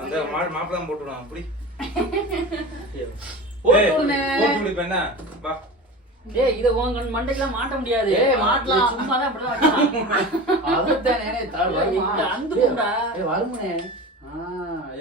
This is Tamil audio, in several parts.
அந்த மாப்பிளம் போட்டுடுவான் அப்படி ஏய் இத உங்க மண்டைக்குலாம் மாட்ட முடியாது. மாட்டலாம் சும்மா தான் அப்படியே வைக்கலாம். அதத்தானே இந்த அந்துடா. வருமனே.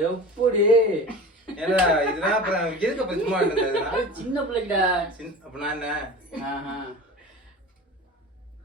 எப்படி? ஏடா இதெல்லாம் அப்புறம் எதுக்கு அப்ப சும்மா இருந்ததுனா? சின்ன பிள்ளைடா. அப்ப நான் என்ன?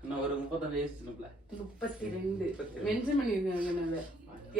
இன்னும் ஒரு 35 வயசு சின்ன பிள்ளை. 32 மென்ஷன் பண்ணிருக்காங்க.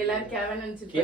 எல்லாரும் கேவன் நினைச்சிட்டு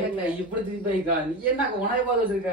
இப்படி திருப்பி வைக்கா. நீ என்ன உணவை பார்த்து வச்சிருக்க?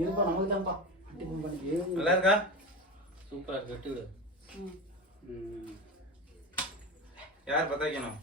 இருப்பா நமக்கு தான்ப்பா. நல்லா இருக்கா? சூப்பரா கட்டி விடு. யார் பத்த வைக்கணும்?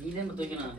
நீதான் பத்த வைக்கணும்.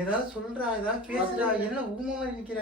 ஏதாவது சொல்றா, ஏதாவது பேசுடா. என்ன ஊமமா நிக்கிற?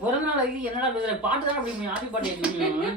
பிறந்தநாள் இது என்னடா பேசுற? பாட்டு தான் அப்படி ஆதி பாட்டு கேக்குறீங்க.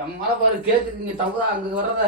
என் மலை பாரு கேக்குது இங்க தவறா அங்க வர்றத.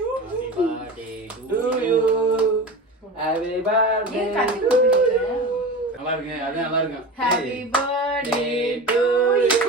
Happy birthday to you. நல்லா இருக்கு. அது நல்லா இருக்கு. Happy birthday to you.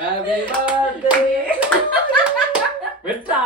Happy birthday. வெட்டா.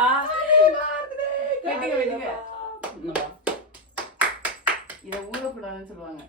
வெட்டுங்க. இத ஊறக்கூடாதுன்னு சொல்லுவாங்க.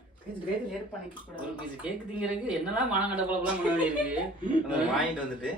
நேர் பண்ணிக்க கூடாது. ஒரு பீஸ் கேக் திங்கறதுக்கு என்னலாம் மானங்கட்ட போலலாம் பண்ண வேண்டியிருக்கு. அத வாங்கிட்டு வந்துட்டு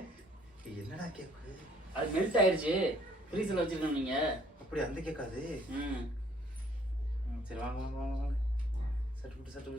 என்னடா கேக்? அது மெல்ட் ஆயிருச்சு. ஃப்ரீசர்ல வச்சிருக்கணும் நீங்க. அப்படி அந்த கேக் அது. சரி வாங்க வாங்க வாங்க. சட்டு.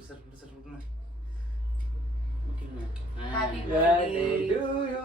Happy birthday to you.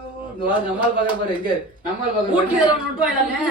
நம்மால் பாக்க பாரு இங்க. நம்மால் பாக்க. ஊட்டி தரணும் நோட்டு வாயிலாமே.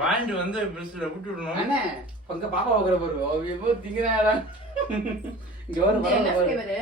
வாங்கிட்டு வந்து பிரிட்ஜ்ல விட்டு விடணும். அண்ணே பங்க பாப்பா பாக்குற பாரு. அவ திங்கறாடா. இங்க வர பாரு. என்ன ஃப்ளேவர்?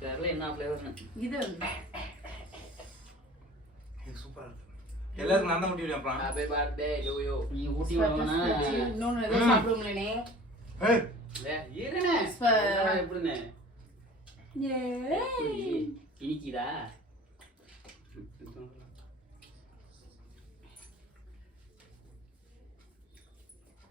தெரியல என்ன ஃப்ளேவர்னு. இது வந்து சூப்பரா இருக்கு. எல்லாரும் நான் தான் ஊட்டி விடுறேன் அப்புறம். Happy birthday to you. நீ ஊட்டி விடணும்னா இன்னொன்னு ஏதோ சாப்பிடுங்களே. ஏய் இருனே. எப்படினே? இனிக்குதா?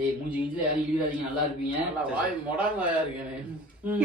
ஏய் மூஞ்சி கிஞ்சில யாரும் இழிவாதீங்க, நல்லா இருப்பீங்க. நல்லா வாய் மொடாங்க வாயா இருக்கேனே.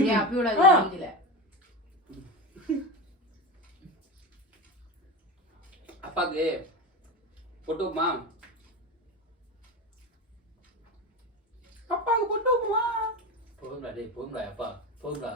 ஏய் அப்பி விடாத மூஞ்சில. அப்பாக்கு போட்டுமா? அப்பாக்கு போட்டுமா? போகும்டா டேய் போகும்டா அப்பா போகும்டா.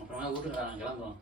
அப்புறமா ஊட்டுடா நான் கிளம்புறோம்.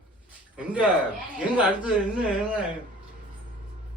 எங்க அடுத்து இன்னும்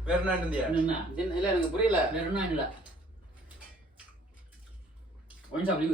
வேற என்ன இருந்தியா? என்ன இல்ல எனக்கு புரியல. வேற என்ன இல்ல. கொஞ்சம் அப்படி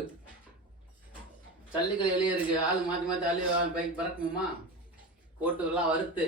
சல்லிக்கை எலிய இருக்கு. ஆளு மாத்தி மாத்தி அள்ளி பைக் பறக்குமா? போட்டு எல்லாம் வறுத்து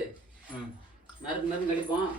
நறுக்கு நறுக்கு கடிப்போம்.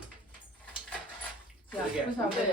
அப்ப சாப்பிடு.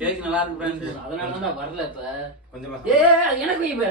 கேக் நல்லா இருக்கு ஃப்ரெண்ட்ஸ். அதனால தான் வரல இப்ப. கொஞ்சமா ஏய் எனக்கு இப்ப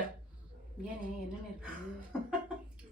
ஏனே என்னன்னு இருக்கு?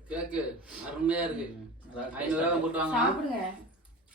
கேக் அருமையா இருக்கு. 500 ரூபாய் போட்டு வாங்க. சாப்பிடுங்க.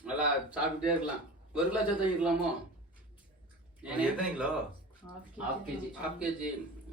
நல்லா சாப்பிட்டே இருக்கலாம். 1 கிலோ சேர்த்து வாங்கிக்கலாமோ? எத்தனை கிலோ? ½ கேஜி. ½ கேஜி.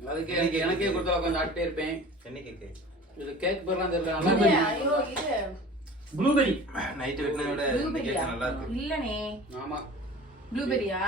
அதுக்கு எனக்கே கொடுத்தா கொஞ்சம் சாப்பிட்டே இருப்பேன். என்ன கேக்கு? இது கேக் பேர்லாம் தெரியல. நல்லா ஐயோ இது ப்ளூபெரி. நைட் வெட்டினத விட இந்த கேக் நல்லா இருக்கு. இல்லனே. ஆமா. ப்ளூபெரியா?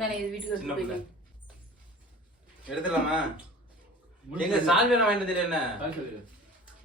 நான் இது வீட்டுக்கு எடுத்து போய் எடுத்துலாமா? எங்க சால்வேல வாங்கிட்டு தெரியல என்ன?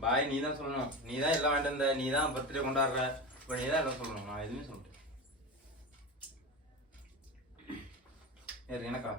பாய் நீ தான் சொல்லணும். நீ தான் எல்லாம் வாங்கிட்டு வந்த. நீ தான் பர்த்டே கொண்டாடுற. இப்ப நீ தான் எல்லாம் சொல்லணும். நான் எதுவுமே சொல்றேன். எனக்கா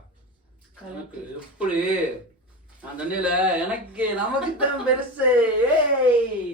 எப்படி அந்த தண்ணியில எனக்கு நமக்கு தான் பெருசு. ஏய்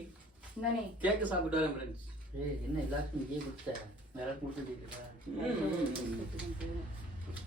நானே கேக் சாப்பிட்டு வரேன் ஃப்ரெண்ட்ஸ். ஏய் என்ன எல்லாருக்கும் கேக் கொடுத்த? வேற கொடுத்துட்டீங்களா?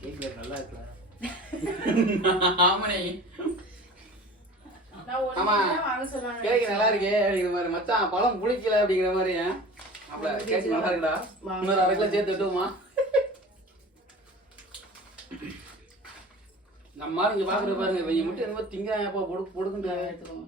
கேக் வேற நல்லா இருக்குல. ஆமாண்ணே. நான் ஒரு வாங்க சொல்றாங்க. கேக் நல்லா இருக்கே அப்படிங்கிற மாதிரி. மச்சான் பழம் புளிக்கல அப்படிங்கிற மாதிரி. அப்ப கேக் நல்லா இருக்குடா. இன்னொரு 1/2 கிலோ சேர்த்து விட்டுமா? நம்ம இங்க பாக்குற பாருங்க. இவங்க மட்டும் என்னமோ திங்கிறாங்க. அப்போ பொடுக்குண்டா எடுத்துக்கோங்க.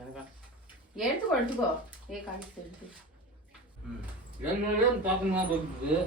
எனக்கா எடுத்துக்கோ. ஏய் காய்ச்சி எடுத்து. ரெண்டு பாக்கணுமா போகுது.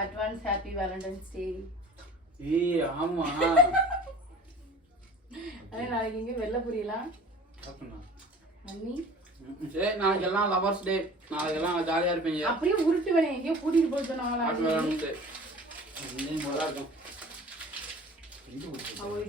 அட்வான்ஸ் ஹேப்பி வேலண்டைன்ஸ் டே. ஏய் ஆமா. அண்ணே நாளைக்கு இங்க வெள்ள புரியலாம். பாக்கணும். அண்ணி சரி நாளைக்கு எல்லாம் லவர்ஸ் டே. நாளைக்கு எல்லாம் ஜாலியா இருப்பீங்க. அப்படியே உருட்டு வேணே எங்கேயோ கூட்டிட்டு போய் சொன்னாங்களா? இன்னும் நல்லா இருக்கும். வீட்டுக்கு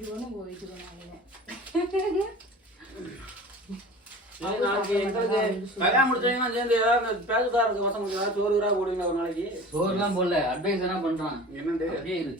போகணும் வீட்டுக்கு போனாங்க. சரி, நாளைக்கு எங்களுக்கு கல்யாணம் முடிச்சவங்க சேர்ந்து ஏதாவது பேசுதாருக்கு பசங்களுக்கு ஏதாவது சோறு ஊரா போடுவீங்க ஒரு நாளைக்கு. சோறுலாம் போடல, அட்வைஸ் என்ன பண்றான். என்னண்டு அப்படியே இரு.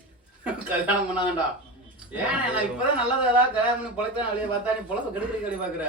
கல்யாணம் பண்ணாங்கடா. ஏன்னா நான் இப்பதான் நல்லதா ஏதாவது கல்யாணம் பண்ணி பொழைப்பேன் வெளியே பார்த்தா நீ பொழப்ப கெடுக்கிறீங்க வெளியே பாக்குற.